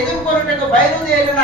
ఎదుర్కొనుటకు బయలుదేరిన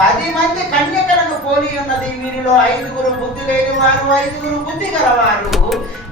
10 మంది కన్యకలను పోలి ఉన్నది. వీరిలో 5 బుద్ధి లేని వారు, 5 బుద్ధి గలవారు.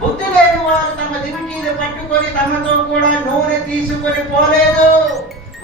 బుద్ధి లేని వారు తమ దివిటీలు పట్టుకొని తమతో కూడా నూనె తీసుకొని పోలేదు.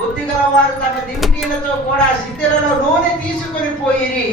బుద్ధి గలవారు తమ దివిటీలతో కూడా సిద్ధలలో నూనె తీసుకొని పోయిరి.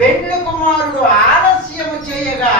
పెండ్లి కుమారుడు ఆలస్యము చేయగా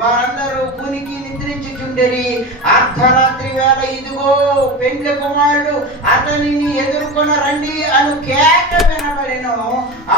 వారందరూ కునికి నిద్రించుచుండెరి. అర్ధరాత్రి వేళ ఇదిగో పెండ్లి కుమారుడు అతనిని ఎదుర్కొన రండి అను కేక వినబడెను.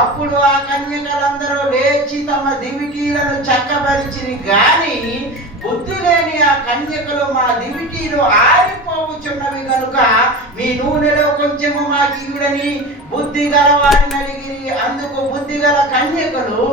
అప్పుడు ఆ కన్యకలందరూ లేచి తమ దివిటీలను చక్కబరిచిరి. గాని బుద్ధి లేని ఆ కన్యకలు, మా దివిటీలు ఆరిపోవుచున్నవి గనుక మీ నూనెలో కొంచెము మాకు ఇవ్వడని బుద్ధి గల వారిని అడిగిరి. అందుకు బుద్ధి గల కన్యకలు,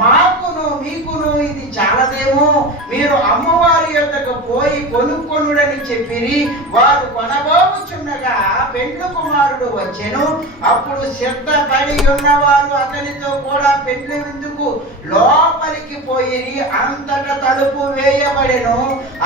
మాకును మీకును ఇది చాలదేమో, మీరు అమ్మవారి యొద్దకు పోయి కొనుక్కొనుడని చెప్పిరి. వారు కొనబోచుండగా పెండ్లి కుమారుడు వచ్చెను. అప్పుడు సిద్ధపడి ఉన్నవారు అతనితో కూడా పెండ్లి విందుకు లోపలికి పోయిరి. అంతటా తలుపు వేయబడెను.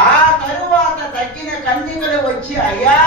ఆ తరువాత తగ్గిన కన్యకలు వచ్చి, అయ్యా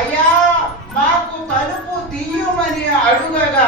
అయ్యా మాకు తలుపు తీయుమని అడుగగా,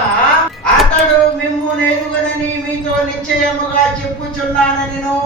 అతడు మిమ్మును ఎరుగనని మీతో నిశ్చయముగా చెప్పుచున్నాననిను,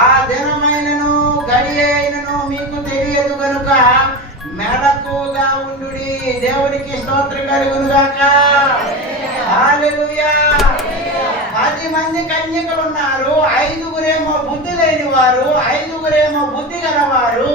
ఆ దినమైనను గడియ అయినను మీకు తెలియదు గనుక మెలకుగా ఉండుడి. దేవునికి స్తోత్రం కలుగును గాక. హల్లెలూయా. 10 మంది కన్యకలు ఉన్నారు. 5 బుద్ధి లేని వారు, 5 బుద్ధి గలవారు.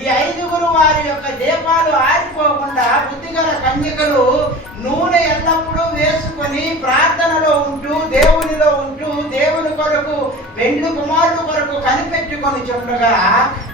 ఈ 5 వారి యొక్క దీపాలు ఆరిపోకుండా బుద్ధిగల కన్యకలు నూనె ఎల్లప్పుడూ వేసుకొని ప్రార్థనలో ఉంటూ, దేవునిలో ఉంటూ, దేవుని కొరకు పెండ్లి కుమారుడు కొరకు కనిపెట్టుకొని చుండగా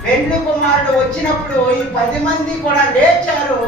పెండ్లి కుమారుడు వచ్చినప్పుడు ఈ 10 మంది కూడా లేచారు.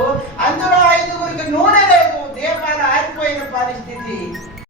అందులో 5 నూనె లేదు, దీపాలు ఆరిపోయిన పరిస్థితి.